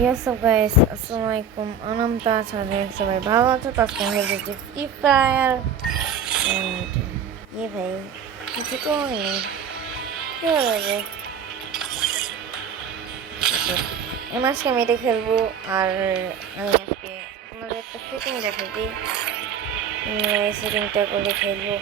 Yes, so guys, Assalamualaikum. I'm Tasha. সবাই ভালো আছো? আজকে আমি খেলতেছি ফ্রি ফায়ার এন্ড ভাই কিছু তো হয়নি। কি হবে? আজকে আমি এটা খেলবো আর আমি আজকে তোমাদের একটা সেটিং দেখাই দিই। এই সেটিংটা করে খেলবো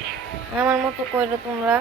আমার মতো করে তোমরা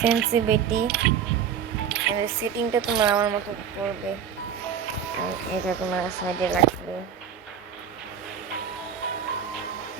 সেন্সিটিভিটি সেটিংটা তোমরা আমার মতো করবে। এটা তোমরা সাইডে রাখবে।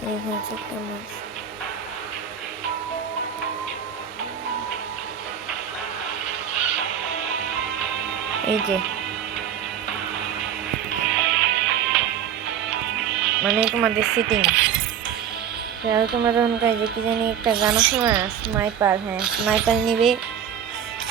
এই হচ্ছে একটা মাছ। এই যে মানে তোমাদের সেটিং তোমরা যখন যে কি জানি একটা গান আছে না স্নাইপার, হ্যাঁ স্নাইপার নিবে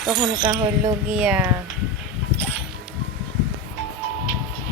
তখনকার হইল গিয়া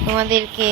তোমাদেরকে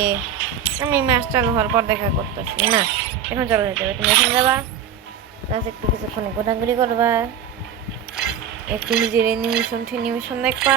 আমি ম্যাচ চালু হওয়ার পর দেখা করতেছি না, এখন চালু হয়ে যাবে। তুমি এখন যাবা একটু কিছুক্ষণে ঘোরাঘুরি করবা, একটু নিজের অ্যানিমেশন দেখবা,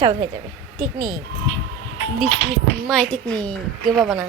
চালু হয়ে যাবে। Technique, this is my technique, কেউ পাবা না।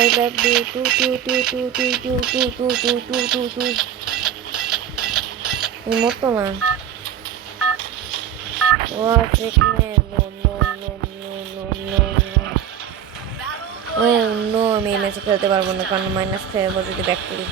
I love you মতো না আমি এই ম্যাচে খেলতে পারবো না কারণ মাইনাস খেলবো যদি ব্যাক করি।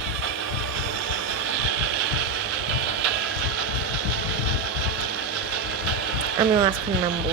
আমি মাঝখানে নামবো।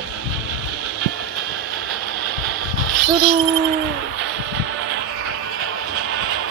শুরু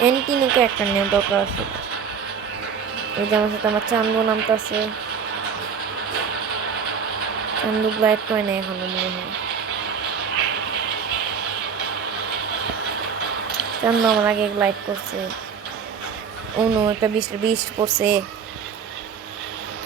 এন্টিনিকে একটা নিয়ে দরকার আছে। এই যে আমার সাথে আমার চান্দু নামতেছে, চান্দু গ্লাইড করে না এখনো মনে হয়। চান্দু আমার আগে গ্লাইড করছে। অনু একটা 20 পড়ছে।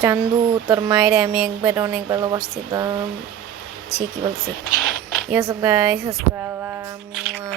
চান্দু তোর মায়ের আমি একবার অনেক ভালোবাসছিলাম। কি বলছি? ইয়েস গাইস, আসসালামু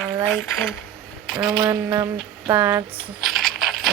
আলাইকুম। আমার নাম তাজ।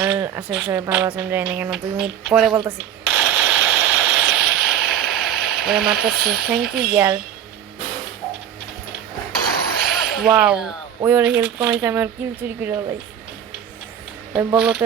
আর আসলে সবাই ভালো আছেন, জানি না কেন 2 মিনিট পরে বলতেছি পরে মারতেছি। থ্যাংক ইউ ইয়ার। ওয়াও, ওই ওর হেল্প কমাইছে, আমি ওর কিল চুরি করে লাইছি। ওই বলো তো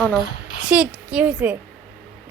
ও নো শিট, কি হয়েছে?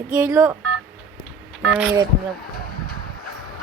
কি হইলো? আমি নিলাম,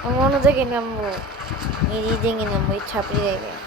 আমি অন্য জায়গায় নামবো, এই জায়গায় নামবো, এই ছাপড়ি জায়গায়।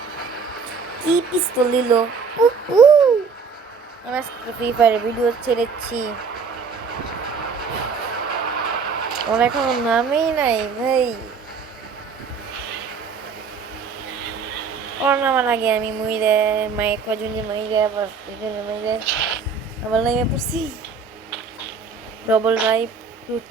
কি পিস্তল দিল! আমি আজকে ফ্রি ফায়ার ভিডিও ছেড়েছি, ওর এখনো নামেই নাই ভাই। ওর নামার আগে আমি মইরে মায়ের কজনে মাইরে আবার দুজনে মাইরে আবার নামে পড়ছি। Double life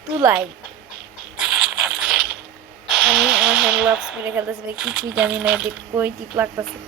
to life. আমি আমার হ্যান্ড গ্লাভস পরে খেলতেছি, কিছুই জানি না যে কই টিপ লাগতেছে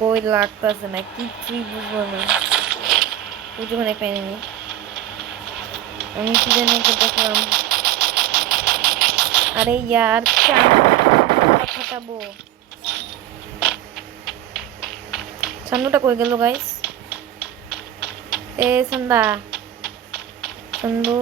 কই লাগতেছে না, কিছুই বুঝবো না। যখন একটা এনিমি আমি কি জানি একটা দেখলাম। আরে ইয়ার ফাটাবো। চান্দুটা কই গেল গাইস? এ সন্দা, চান্দু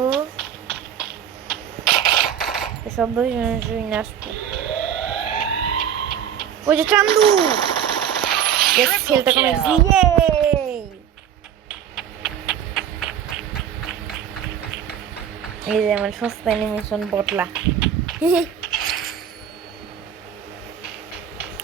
শব্দ শুনে আসবো। ওই যে চান্দু, খেলটা কমে গেছে। এই যে আমার সস্তা অ্যানিমেশন বটলা।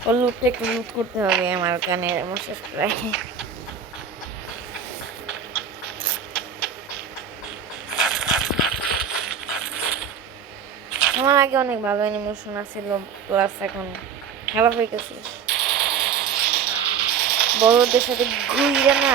ও লুটটা একটু লুট করতে হবে, আমার গানের আমার শেষ প্রায়। আমার আগে অনেক ভালো অ্যানিমেশন আছিল, প্লাস এখন খারাপ হয়ে গেছে। বড়দের সাথে ঘুরে না।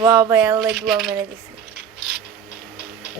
ওয়াও ভাই, আল্লাহ দুয়া মেরে দিছে।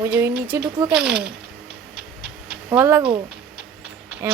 ওই যে ওই নিচে ঢুকলো কেমনি? ভালো লাগো।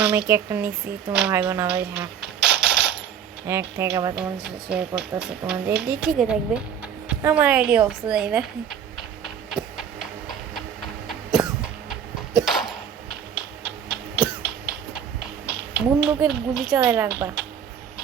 আমি একটা নিছি, তোমরা ভাইবো না ভাই। হ্যাঁ এক থেকে আবার তোমাদের সাথে শেয়ার করতেছে, তোমাদের আইডি ঠিকই থাকবে, আমার আইডি অবস্থা যাই না। বন্দুকের গুলি চালাই রাখবা,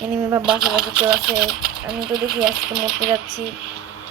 এনিমি ভাব বাসা বাসা কেউ আছে। আমি তো দেখি আজকে মরতে যাচ্ছি।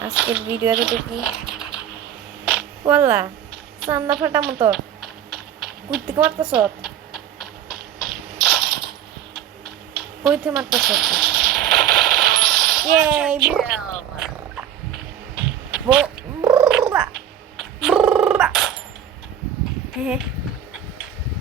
আজকের ভিডিও এতটুকু। ওয়াল্লা চান্দা ফাটা মতো কুইতে মারতেছ কইতে মারতেছ এই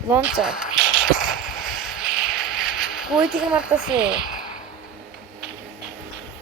লঞ্চার কই থেকে মারতেছে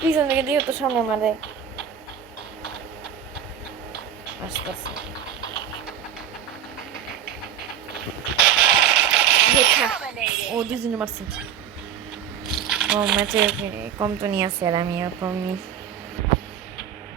পিছন থেকে দিয়ে তো সামনে মারে আসতেছে ও দুজনে মারছে ও ম্যাচে কম তো নিয়ে আসছে আর আমি কমই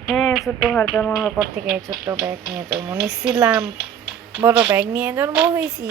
হ্যাঁ ছোট্ট ঘর জন্ম হওয়ার পর থেকে ছোট্ট ব্যাগ নিয়ে জন্ম নিচ্ছিলাম বড় ব্যাগ নিয়ে জন্ম হয়েছি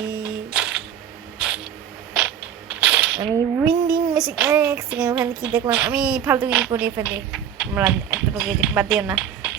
আমি উইন্ডিং মেশিন এক সেকেন্ড ওখানে কি দেখলাম আমি ফালতু কিছু করিয়ে ফেলি আমরা এতটুকু বাদ দিও না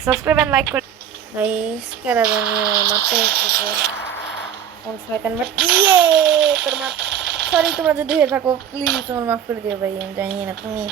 সাবস্ক্রাইব এন্ড লাইক করে গাইস কেরা জানি মারতে কোন শয়তান বাট ইয়ে তোর মা সরি তোমরা যদি হয়ে থাকো প্লিজ তোমার মাফ করে দিও ভাই আমি জানি না তুমি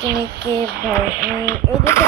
তুমি কে ভাই আমি এই দেখো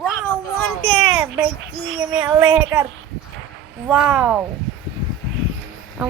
ওয়াও ওয়ান ট্যাপ ভাই কি আমি আল্লাহ হ্যাকার ওয়াও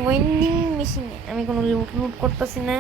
ওয়েন্ডিং মেশিনে আমি কোনো লুট করতেছি না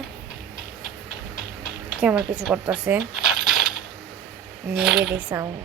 কে আমার কিছু করতেছে নেগেটিভ সাউন্ড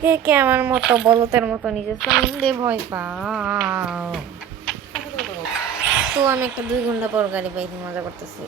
কে কে আমার মতো বলতের মতো নিজের সাউন্ডে ভয় পাও তো আমি একটা 2 ঘন্টা পর গাড়ি পাইছি মজা করতেছি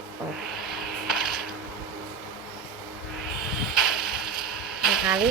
গাড়ি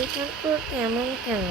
কেমন কেন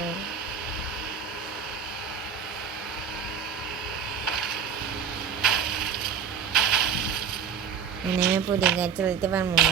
নেমে পড়ে গাড়ি চালাতে পারবো না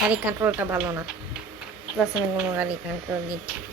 গাড়ি কন্ট্রোলটা ভালো না প্লাস আমি কোনো গাড়ি কন্ট্রোল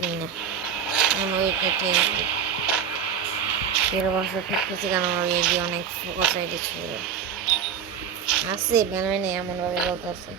নিই না ওইটাকে 13 বছর থাকতেছি কারণ আমার এই দিয়ে অনেক ফোকাস আইডি ছিল আছে বেরোয় নেই এমনভাবে বলতেছে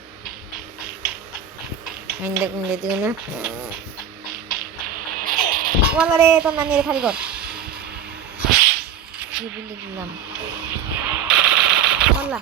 আমি দেখুন দিতে না বল রে তোর নানি খালি কর কি বলে দিলাম বললা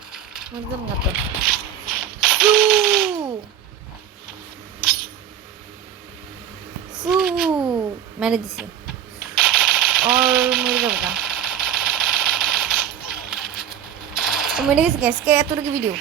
একদম না তো মেরে দিছি और मेरे को बता तो मैंने कैसे क्या तो की वीडियो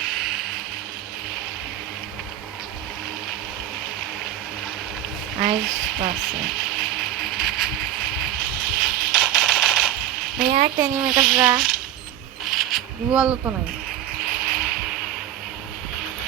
आइस पास मैं यार टेनी में कर रहा दुआलो तो नहीं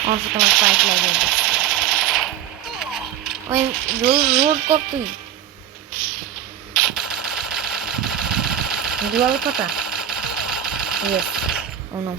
और से तुम्हारे फाइट लगेगा ओए रोड कब तू dual kota yes oh no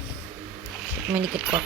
medikit kok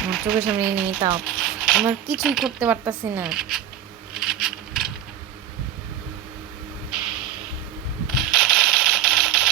আমার চোখের সামনে নিয়ে তাও আমার কিছুই করতে পারতাছি না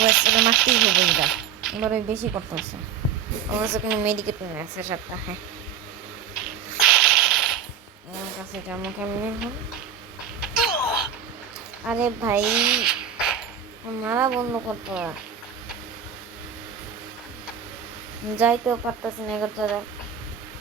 ওয়েস্টারে মারতেই হবে এটা এবার ওই বেশি করতেছে অবশ্য কোনো মেডিকেট নিয়ে আছে সাতটা হ্যাঁ আমার কাছে জামা কেমনি হল আরে ভাই মারা বন্ধ করতে যাইতেও পারতেছি না এগারোটা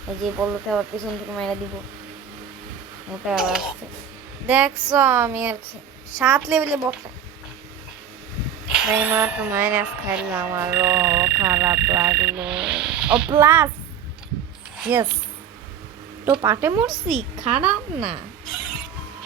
এই যে বলতে আবার পিছন থেকে মেরে দিব ওটা আবার আসছে দেখছো আমি আর 7 লেভেলে বক্স ভাই মা তো মাইনাস খাইলাম আরো খারাপ লাগলো ও প্লাস ইয়েস তো পাটে মরছি খারাপ না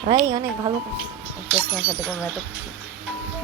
ভাই অনেক ভালো করছি চেষ্টার সাথে করবো এত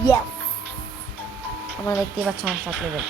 ইয়েস আমরা দেখতেই পাচ্ছি আমার 7 লেভেল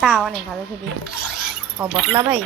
তা অনেক ভালো খেলি ও বটলা ভাই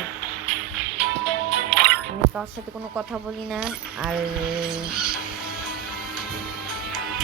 আমি তোর সাথে কোনো কথা বলি না আর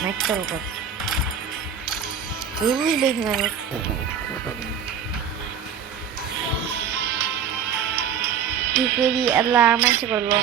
ম্যাকটাল কর এমনি দেখি মানুষ কি করি আল্লাহ মানুষ করলো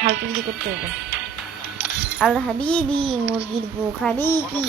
ফালতু যদি করতে হবে আল্লাহ হাবিবি মুরগির গো খাবি কি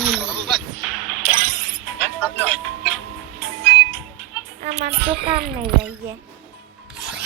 আমার তো কাম নাই যাই গে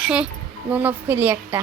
হ্যাঁ লোন অফ খেলি একটা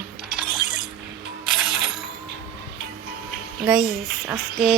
গাইস আজকে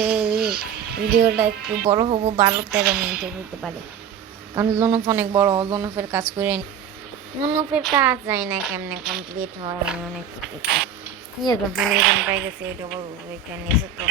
ভিডিওটা একটু বড় হবো 12-13 মিনিটের হতে পারে কারণ লোনফ অনেক বড়, লোনফের কাজ করে লোনফের কাজ যায় না কেমনে কমপ্লিট হয়, আমি অনেক ইয়ে যখন এখানে পাই গেছি ডবল উইকেন্ড এসে তো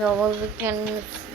ডবল উইকেন্ড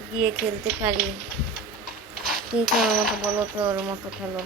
দিয়ে খেলতে পারি। কি খেলার মতো বলো তো, ওর মতো খেলো।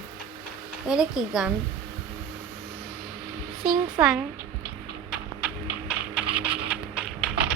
এটা কি গান? সিং সাং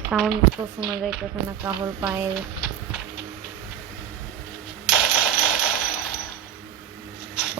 সাউন্ড তো শোনা যাইতেছে না, কাহল পায়েল।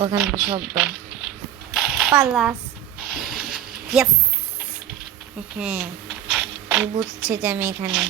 ওখান থেকে শব্দ পালাস। ইয়েস, হ্যাঁ এই বুঝছে যে আমি এখানে,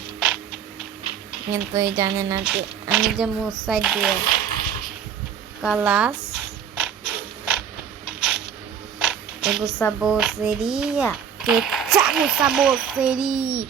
কিন্তু এই জানে না যে আমি যে মোর সাইড দিয়ে কালাস এগুসাবো সেরিয়া que chamo saboseri.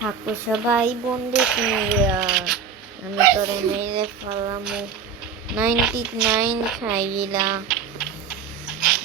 থাকো সবাই বন্ধু, আমি তোরে মেরে ফেলামু 99 খাইলা।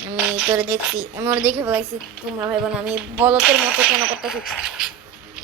আমি তোরে দেখছি, আমি ওরা দেখে ফেলাইছি, তোমরা ভাইব না আমি বলতের মতো কেন করতেছি।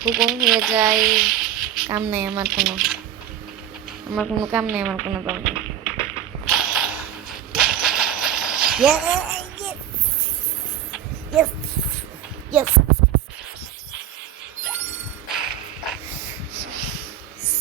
হুকুম হয়ে যাই, কাম নাই আমার কোনো, আমার কোনো কাম নেই, আমার কোনো কাম নেই। Yes, yes, yes.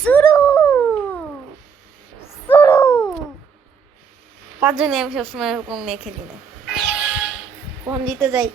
Suru, Suru. পাঁচজনে আমি সবসময় এরকম মেখে দিলে কখন দিতে যাই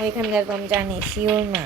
ওইখানকার কম জানি, শিওর না।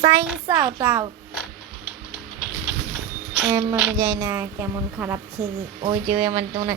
সাইন্স আউট আউট, আমি যাই না কেমন খারাপ খেলি। ওই যে আমার তো মনে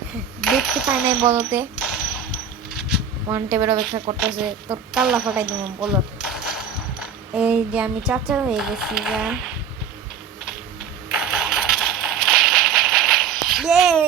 দেখতে পাই নাই বলতে, ওয়ান টেবের অপেক্ষা করতেছে, তোর কাল্লা ফাটাই দিব বলো। এই যে আমি চাচা হয়ে গেছি যা।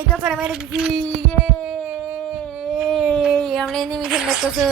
চাচারে মেরে দিছি, আমরা এনিমি খেল দেখতেছি।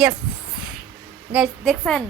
ইয়েস গাইস, দেখছেন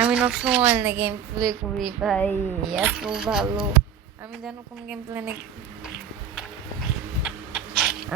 আমি নষ্ট মোবাইল না গেম প্লে করি ভাই, এত ভালো। আমি জানো কোন গেম প্লে নে,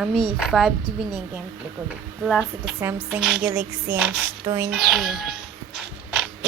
আমি 5GB নিয়ে গেম প্লে করি, প্লাস এটা স্যামসাং গ্যালাক্সি S20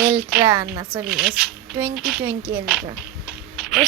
আলট্রা, না সরি S20 আলট্রা,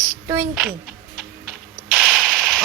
S20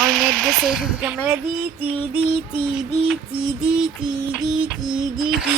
और नेट के सेफ कैमरा दी ती दी ती दी ती दी ती दी ती दी ती।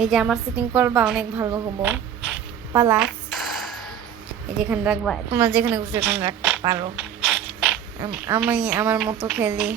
এই যে আমার সেটিং করবা অনেক ভালো হবো, প্লাস এই যেখানে রাখবা, তোমরা যেখানে খুশি সেখানে রাখতে পারো। আমি আমার মতো খেলি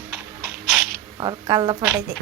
আর কাল্লা ফাটাই দিই।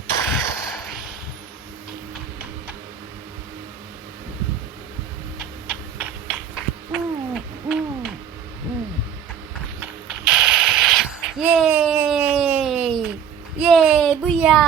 বুইয়া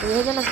বুইয়া জানো,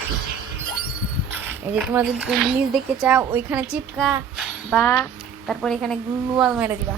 এই যে তোমরা যদি প্লিজ দেখতে চাও ওইখানে চিপকা বা তারপর এখানে গ্লুয়াল মেরে দিবা।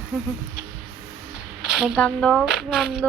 গান্দ গান্দ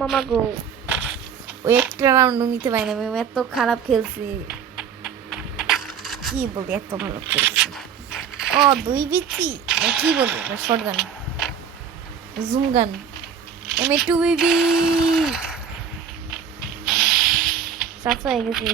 মামা গো, ওই একটা রাউন্ড নিতে পারি না, আমি এত খারাপ খেলছি, কি বলি এত ভালো খেলছি। ও 2 বিচি কি বলি, শর্ট গান, জুম গান, M2BB সাথে হয়ে গেছি।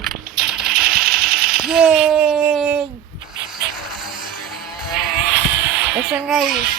দেখছেন গাইস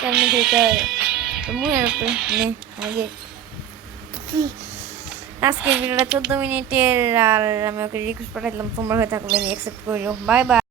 কেমনি খেতে মুহের উপরে নে আগে। আজকের ভিডিওটা 14 মিনিটের, আর আমি ওকে রিকোয়েস্ট পাঠাইলাম, তোমরা হয়ে থাকলে অ্যাকসেপ্ট করিও। Bye bye.